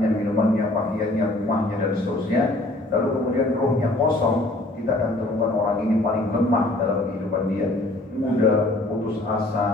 makanannya, minumannya, pakaiannya, rumahnya, dan seterusnya. Lalu kemudian rohnya kosong, kita akan temukan orang ini paling lemah dalam kehidupan dia. Mudah putus asa,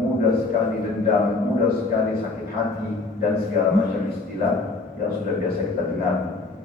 mudah sekali dendam, mudah sekali sakit hati, dan segala macam istilah yang sudah biasa kita dengar.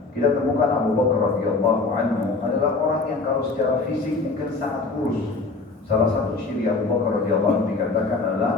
Kita temukan Abu Bakar radhiyallahu anhu adalah orang yang kalau secara fisik mungkin sangat kurus. Salah satu ciri Abu Bakar radhiyallahu anhu dikatakan adalah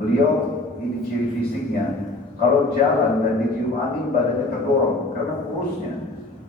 beliau ini ciri fisiknya, kalau jalan dan ditiup angin badannya terdorong karena kurusnya.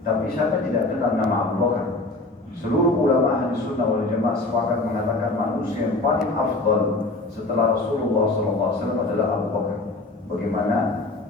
Tapi siapa tidak kenal nama Abu Bakar? Seluruh ulama ahli sunnah wal jamaah sepakat mengatakan manusia yang paling afdal setelah Rasulullah SAW adalah Abu Bakar. Bagaimana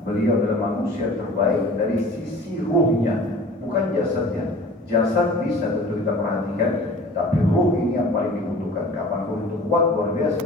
beliau adalah manusia terbaik dari sisi ruhnya, bukan jasadnya. Jasad bisa tentu kita perhatikan, tapi ruh ini yang paling dibutuhkan. Kapan ruh itu kuat luar biasa.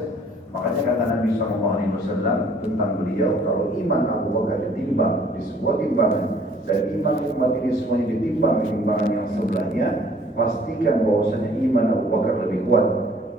Makanya kata Nabi SAW tentang beliau, kalau iman Abu Bakar ditimbang di sebuah timbangan dan iman umat ini semuanya ditimbang di timbangan yang sebelahnya, pastikan bahwasanya iman Abu Bakar lebih kuat.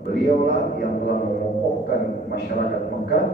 Beliaulah yang telah mengokohkan masyarakat Mekah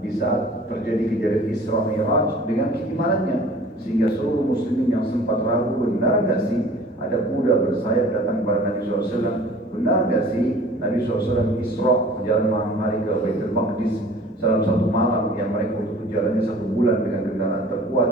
di saat terjadi kejadian Isra Mi'raj dengan keimanannya, sehingga seluruh muslimin yang sempat ragu, benar gak sih ada kuda bersayap datang kepada Nabi SAW? Benar gak sih Nabi SAW Isra berjalan malam hari ke Baitul Maqdis dalam satu malam yang mereka untuk jalannya 1 bulan dengan kendaraan terkuat,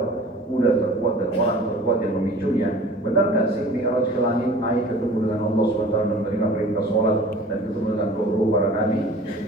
kuda terkuat dan orang terkuat yang memicunya? Benar gak sih Mi'raj ke langit, naik ketemu dengan Allah SWT dan menerima perintah sholat dan ketemu dengan roh-roh para nabi?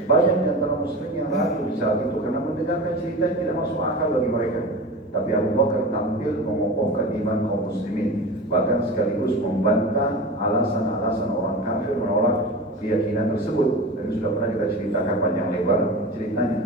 Banyak di antara muslim yang ragu di saat itu karena mendengarkan cerita yang tidak masuk akal bagi mereka. Tapi Abu Bakar tampil mengokohkan iman kaum muslimin, bahkan sekaligus membantah alasan-alasan orang kafir menolak keyakinan tersebut. Dan sudah pernah kita ceritakan panjang lebar ceritanya.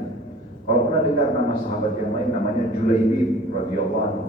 Kalau pernah dengar nama sahabat yang lain namanya Julaibib radhiyallahu anhu.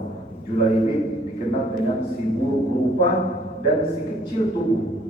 Julaibib dikenal dengan si buruk rupa dan si kecil tubuh.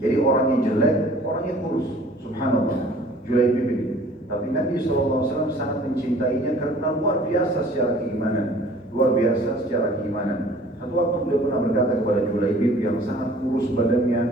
Jadi orangnya jelek, orangnya kurus. Subhanallah, Julaibib ini. Tapi Nabi SAW sangat mencintainya karena luar biasa secara keimanan. Luar biasa secara keimanan. Satu waktu beliau pernah berkata kepada Julaibib yang sangat kurus badannya,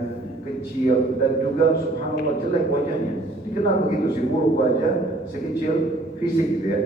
kecil, dan juga subhanallah jelek wajahnya. Dikenal begitu, si buruk wajah, si kecil fisik gitu ya.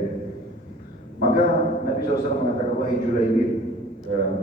Maka Nabi SAW mengatakan, wahai Julaibib,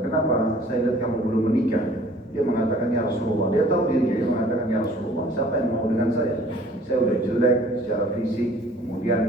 kenapa saya lihat kamu belum menikah? Dia mengatakan, ya Rasulullah. Dia tahu dirinya, dia mengatakan, ya Rasulullah, siapa yang mau dengan saya? Saya udah jelek secara fisik, kemudian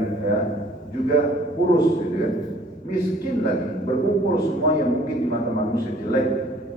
juga kurus gitu kan. Miskin lagi, berkumpul semua yang mungkin di mata manusia jelek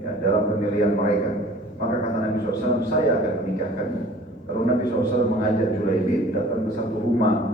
ya, dalam penilaian mereka. Maka kata Nabi SAW, saya akan menikahkannya. Lalu Nabi SAW mengajak Julaibib datang ke satu rumah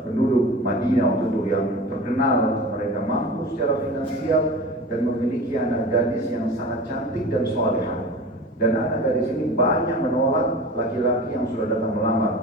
penduduk Madinah waktu itu yang terkenal, mereka mampu secara finansial dan memiliki anak gadis yang sangat cantik dan salihah. Dan anak gadis ini banyak menolak laki-laki yang sudah datang melamar.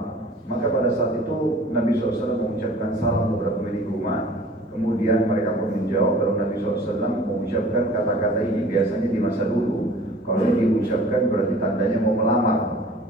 Maka pada saat itu Nabi SAW mengucapkan salam beberapa pemilik rumah. Kemudian mereka pun menjawab. Lalu Nabi SAW mengucapkan kata-kata ini. Biasanya di masa dulu kalau diucapkan berarti tandanya mau melamar.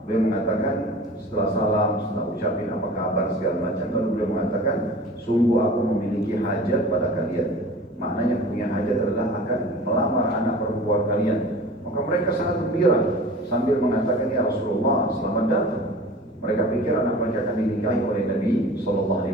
Beliau mengatakan setelah salam, setelah ucapin apa kabar segala macam, lalu beliau mengatakan, sungguh aku memiliki hajat pada kalian. Maknanya punya hajat adalah akan melamar anak perempuan kalian. Maka mereka sangat gembira sambil mengatakan, ya Rasulullah, selamat datang. Mereka pikir anak mereka akan dinikahi oleh Nabi SAW.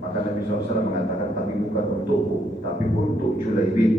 Maka Nabi SAW mengatakan, tapi bukan untukku, tapi untuk Julaibib.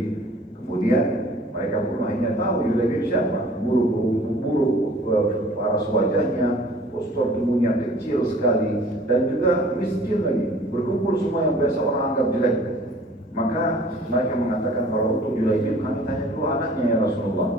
Kemudian mereka pun akhirnya tahu Julaibib siapa. Buruk paras wajahnya, postur tubuhnya kecil sekali, dan juga miskin lagi. Berkumpul semua yang biasa orang anggap jelek. Maka mereka mengatakan, kalau untuk Julaibib kami tanya dulu anaknya ya Rasulullah.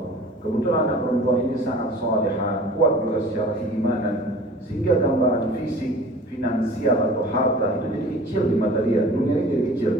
Kebetulan anak perempuan ini sangat salihah, kuat juga secara keimanan, sehingga gambaran fisik, finansial atau harta itu jadi kecil di mata dia. Dunia ini jadi kecil.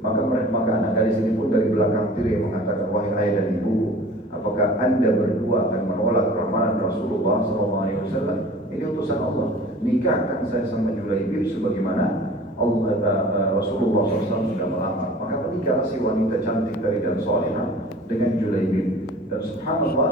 Maka anak gadis ini pun dari belakang tirai mengatakan, wahai ayah dan ibuku, apakah anda berdua akan menolak ramalan Rasulullah SAW? Ini utusan Allah. Nikahkan saya sama Julaibib sebagaimana Rasulullah SAW sudah melamar. Maka menikah si wanita cantik dari dan salihah dengan Julaibib. Dan subhanallah,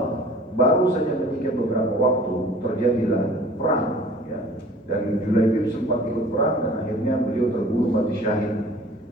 baru saja menikah beberapa waktu terjadilah perang. Ya. Dan Julaibib sempat ikut perang dan akhirnya beliau terbunuh mati syahid.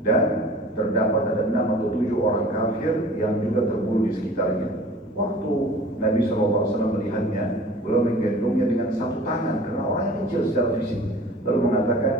Dan terdapat ada 6 atau 7 orang kafir yang juga terbunuh di sekitarnya. Waktu Nabi SAW melihatnya, beliau menggendongnya dengan satu tangan karena orangnya kecil secara fisik. Lalu mengatakan,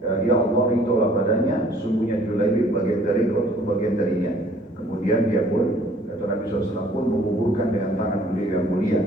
Ya Allah ridholah padanya, sungguhnya Julaibib bagian dariku, aku bagian darinya. Kemudian dia pun, kata Nabi SAW pun menguburkan dengan tangan beliau yang mulia.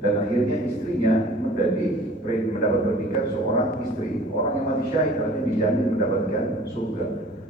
Dan akhirnya istrinya mendapat predikat seorang istri, orang yang mati syahid, artinya dijamin mendapatkan surga.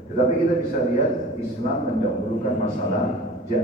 Tetapi kita bisa lihat Islam mendahulukan masalah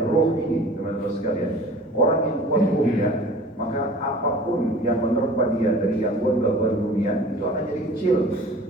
roh ini, teman-teman sekalian. Orang yang kuat ruhnya, maka apapun yang menerpa dia dari gangguan-gangguan dunia itu akan jadi kecil.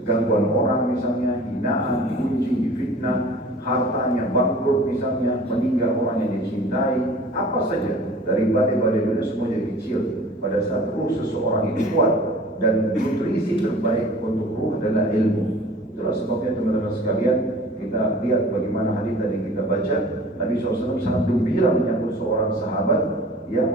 Gangguan orang misalnya, hinaan, dikunci, difitnah, hartanya bangkrut misalnya, meninggal orang yang dicintai, apa saja dari badai-badai dunia semua jadi kecil pada saat ruh seseorang ini kuat. Dan nutrisi terbaik untuk ruh adalah ilmu. Itulah sebabnya teman-teman sekalian, kita lihat bagaimana hadis tadi kita baca, Nabi SAW sangat gembira menyambut seorang sahabat yang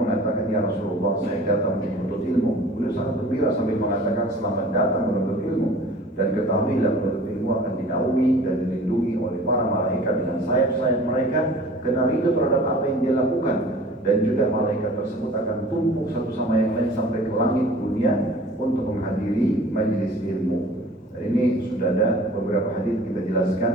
mengatakan, ya Rasulullah, saya datang menuntut ilmu. Beliau sangat gembira sambil mengatakan, selamat datang menuntut ilmu. Dan ketahuilah penuntut ilmu akan dinaungi dan dilindungi oleh para malaikat dengan sayap-sayap mereka, karena ridho terhadap apa yang dia lakukan. Dan juga malaikat tersebut akan tumpuk satu sama yang lain sampai ke langit dunia untuk menghadiri majelis ilmu. Dan ini sudah ada beberapa hadis kita jelaskan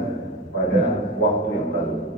pada waktu yang lalu.